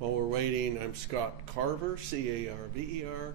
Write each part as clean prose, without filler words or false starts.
While we're waiting, I'm Scott Carver, C-A-R-V-E-R,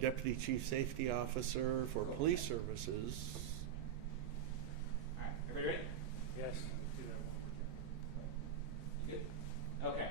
Deputy Chief Safety Officer for Police Services. All right, everybody ready? Yes. You good? Okay.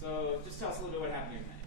So just tell us a little bit what happened here tonight.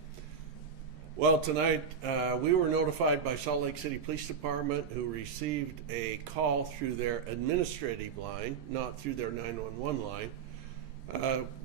Well, tonight we were notified by Salt Lake City Police Department, who received a call through their administrative line, not through their 911 line,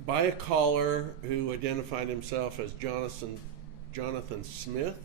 by a caller who identified himself as Jonathan Smith.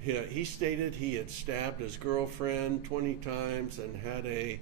He stated he had stabbed his girlfriend 20 times and had a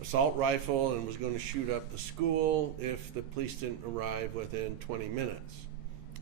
assault rifle and was going to shoot up the school if the police didn't arrive within 20 minutes.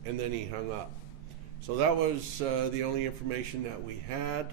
And then he hung up. So that was the only information that we had.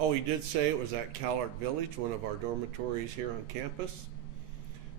He did say it was at Callard Village, one of our dormitories here on campus.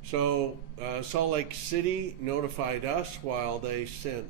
So Salt Lake City notified us while they sent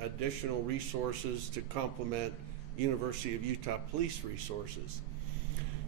additional resources to complement University of Utah police resources.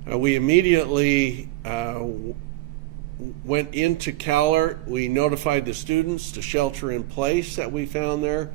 We immediately went into Callard. We notified the students to shelter in place that we found there.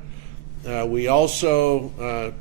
We also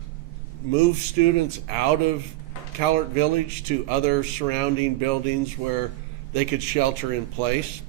moved students out of Callard Village to other surrounding buildings where they could shelter in place,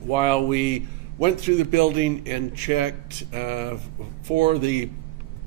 while we went through the building and checked for the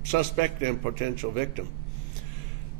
suspect and potential victim.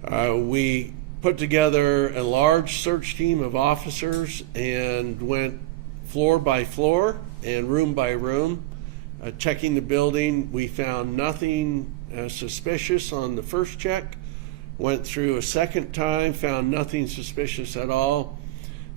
We put together a large search team of officers and went floor by floor and room by room, checking the building. We found nothing suspicious on the first check. Went through a second time, found nothing suspicious at all.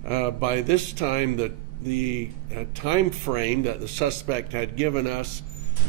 By this time, the time frame that the suspect had given us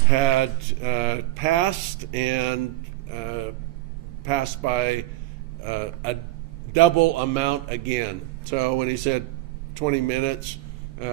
had passed, and passed by a double amount again. So when he said 20 minutes,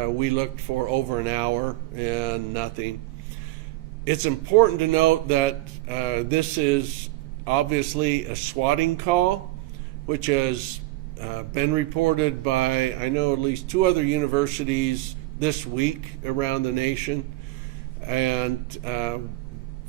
we looked for over an hour and nothing. It's important to note that this is obviously a swatting call, which has been reported by, I know, at least 2 other universities this week around the nation. And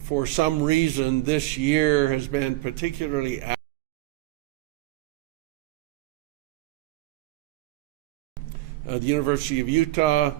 for some reason, this year has been particularly active. The University of Utah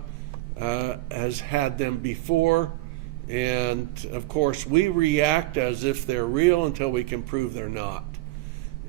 has had them before, and of course we react as if they're real until we can prove they're not.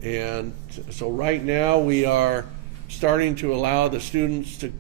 And so right now we are starting to allow the students to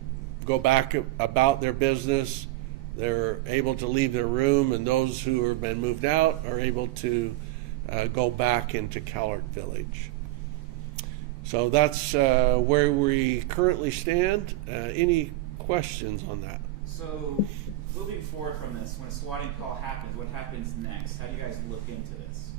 go back about their business. They're able to leave their room, and those who have been moved out are able to go back into Callard Village. So that's where we currently stand. Any questions on that? So moving forward from this, when a swatting call happens, what happens next? How do you guys look into this?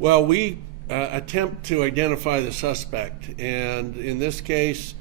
Well, we attempt to identify the suspect, and in this case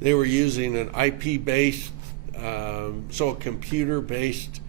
they were using an IP-based, so a computer-based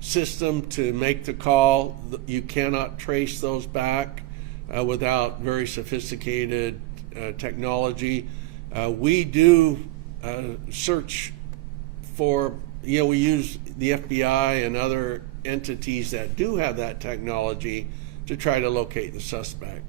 system to make the call. You cannot trace those back without very sophisticated technology. We do search for, we use the FBI and other entities that do have that technology to try to locate the suspect,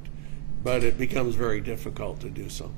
but it becomes very difficult to do so.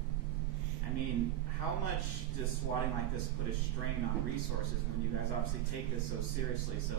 I mean, how much does swatting like this put a strain on resources when you guys obviously take this so seriously? So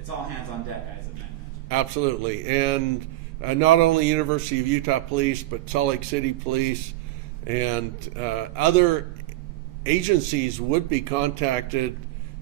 it's all hands on deck, guys, as I mentioned. Absolutely, and not only University of Utah Police, but Salt Lake City Police and other agencies would be contacted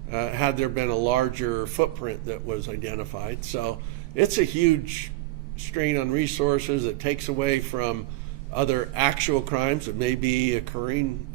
had there been a larger footprint that was identified. So it's a huge strain on resources. It takes away from other actual crimes that may be occurring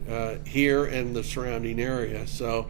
here in the surrounding area. So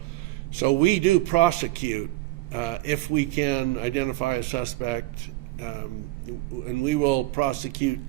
we do prosecute if we can identify a suspect, and we will prosecute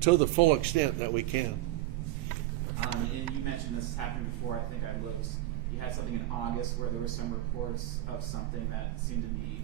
to the full extent that we can. And you mentioned this happened before. I think I looked. You had something in August where there were some reports of something that seemed to be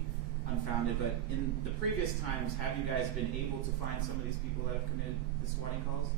unfounded. But in the previous times, have you guys been able to find some of these people that have committed the swatting calls?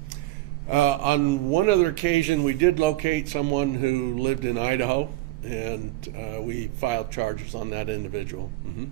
On one other occasion, we did locate someone who lived in Idaho, and we filed charges on that individual. Mm-hmm.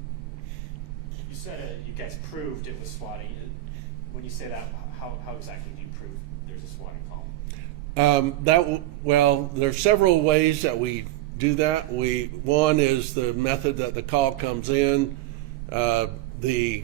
You said you guys proved it was swatting. When you say that, how exactly do you prove there's a swatting call? Well, there's several ways that we do that. One is the method that the call comes in. The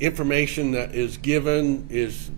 information that is given is,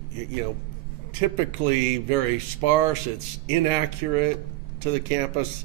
typically very sparse. It's inaccurate to the campus.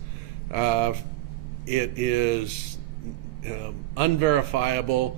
It is unverifiable.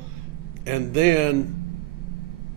And then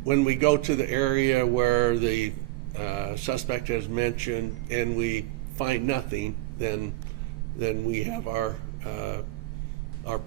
when we go to the area where the suspect has mentioned and we find nothing, then we have our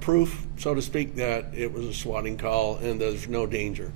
proof, so to speak, that it was a swatting call and there's no danger.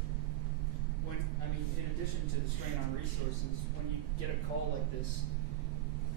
In addition to the strain on resources, when you get a call like this,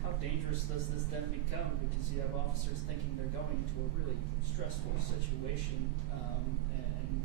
how dangerous does this then become? Because you have officers thinking they're going to a really stressful situation and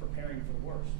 preparing for the worst.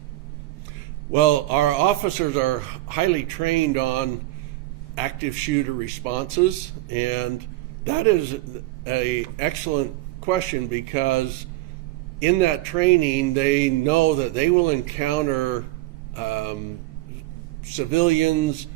Well, our officers are highly trained on active shooter responses, and that is an excellent question because in that training they know that they will encounter civilians,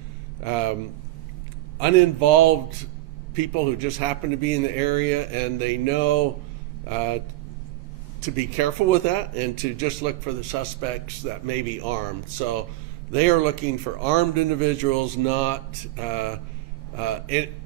uninvolved people who just happen to be in the area, and they know to be careful with that and to just look for the suspects that may be armed. So they are looking for armed individuals, not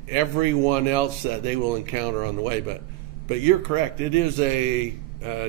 everyone else that they will encounter on the way. But you're correct. It is a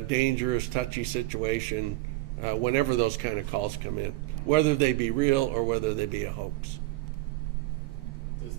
dangerous, touchy situation whenever those kind of calls come in, whether they be real or whether they be a hoax. Does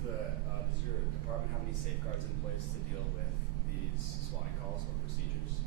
your department have any safeguards in place to deal with these swatting calls or procedures?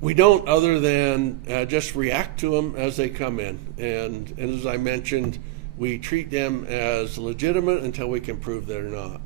We don't, other than just react to them as they come in. And as I mentioned, we treat them as legitimate until we can prove they're not.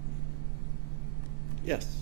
Yes?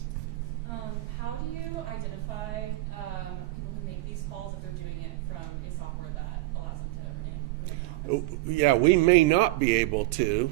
How do you identify people who make these calls if they're doing it from a software that allows them to remain? Yeah, we may not be able to.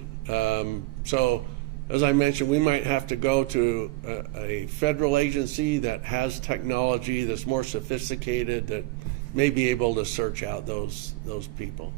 So, as I mentioned, we might have to go to a federal agency that has technology that's more sophisticated that may be able to search out those people.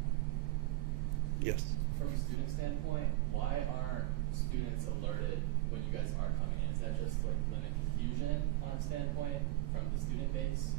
Yes. From a student standpoint, why aren't students alerted when you guys are coming in? Is that just like limit confusion on a standpoint from the student base?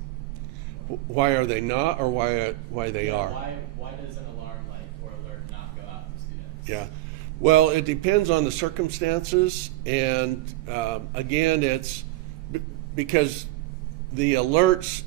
Why are they not, or why they are? Why does an alarm or alert not go out to students? Yeah. Well, it depends on the circumstances, and again, it's because the alerts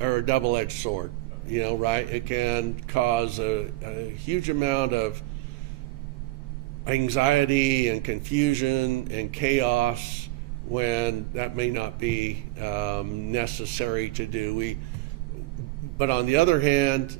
are a double-edged sword. Right? It can cause a huge amount of anxiety and confusion and chaos when that may not be necessary to do. But on the other hand,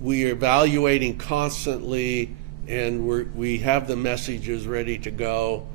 we are evaluating constantly, and we have the messages ready to go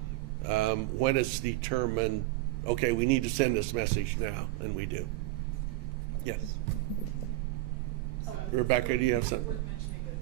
when it's determined, okay, we need to send this message now, and we do. Yes. Rebecca, do you have something? We're mentioning that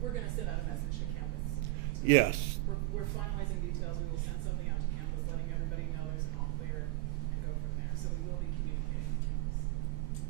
we're going to send out a message to campus. Yes. We're finalizing details. We will send something out to campus, letting everybody know there's an all clear and go from there. So we will be communicating with campus.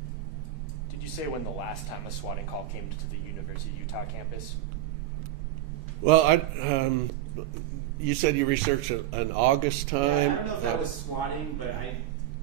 Did you say when the last time a swatting call came to the University of Utah campus? Well, you said you researched an August time. Yeah, I don't know if that was swatting, but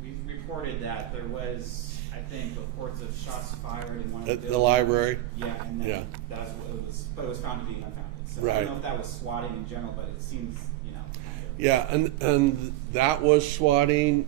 we reported that there was, I think, reports of shots fired in one of the At the buildings. library? Yeah, and then Yeah. that's what it was, but it was found to be unfounded. So I Right. don't know if that was swatting in general, but it seems, kind of. Yeah, and that was swatting.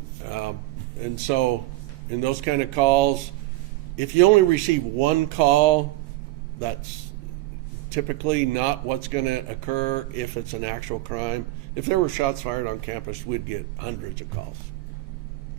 And so in those kind of calls, if you only receive one call, that's typically not what's going to occur if it's an actual crime. If there were shots fired on campus, we'd get hundreds of calls.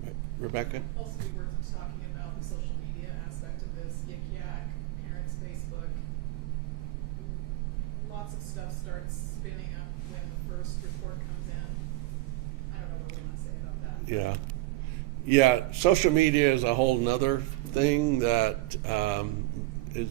Right. Rebecca? Also, we were talking about the social media aspect of this, Yik Yak, parents, Facebook. Lots of stuff starts spinning up when the first report comes in. I don't know what we want to say about that. Yeah. Yeah, social media is a whole nother thing that is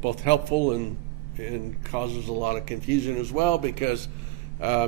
both helpful and causes a lot of confusion as well, because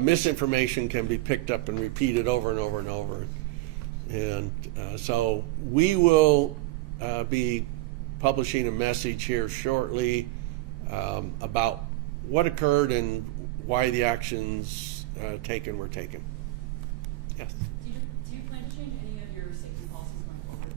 misinformation can be picked up and repeated over and over and over. And so we will be publishing a message here shortly about what occurred and why the actions taken were taken. Yes. Do you plan to change any of your safety policies going forward?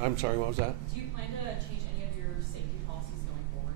I'm sorry, what was that? Do you plan to change any of your safety policies going forward?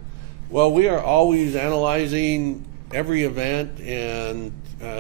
Well, we are always analyzing every event and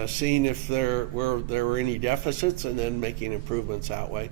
seeing if there were any deficits and then making improvements that way.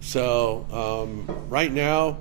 So right now,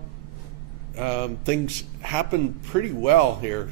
things happen pretty well here.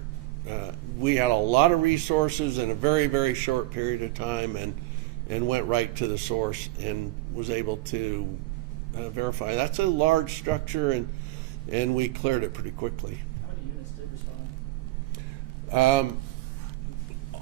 We had a lot of resources in a very, very short period of time and went right to the source and was able to verify. That's a large structure, and we cleared it pretty quickly. How many units did respond?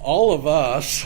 All of us.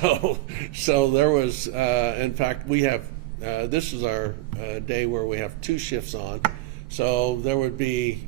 So there was, in fact, we have, this is our day where we have 2 shifts on. So there would be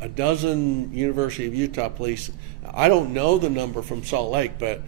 a dozen University of Utah police. I don't know the number from Salt Lake, but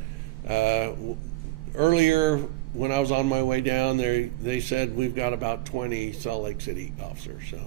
earlier when I was on my way down there, they said we've got about 20 Salt Lake City officers. So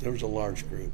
there was a large group.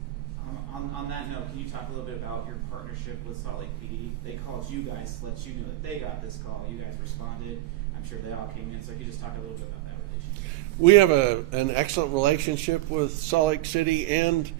On that note, can you talk a little bit about your partnership with Salt Lake PD? They called you guys to let you know that they got this call. You guys responded. I'm sure they all came in. So can you just talk a little bit about that relationship? We have an excellent relationship with Salt Lake City and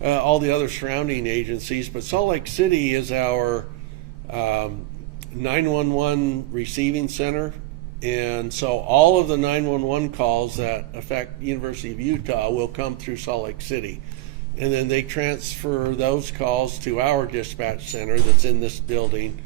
all the other surrounding agencies, but Salt Lake City is our 911 receiving center, and so all of the 911 calls that affect University of Utah will come through Salt Lake City, and then they transfer those calls to our dispatch center that's in this building,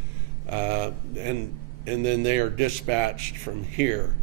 and then they are dispatched from here.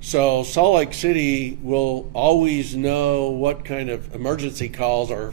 So Salt Lake City will always know what kind of emergency calls are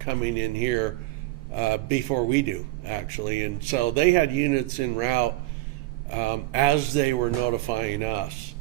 coming in here before we do, actually. And so they had units en route as they were notifying us.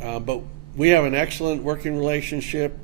But we have an excellent working relationship.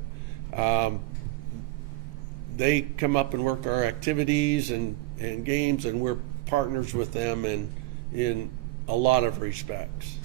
They come up and work our activities and games, and we're partners with them in a lot of respects.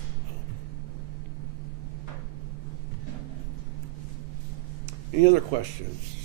Any other questions?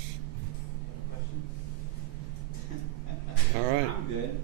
All right. I'm good.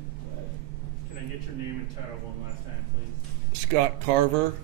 Can I get your name and title one last time, please? Scott Carver,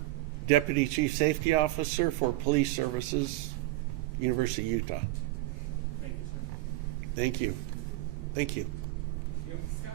Deputy Chief Safety Officer for Police Services, University of Utah. Thank you, sir. Thank you. Thank you.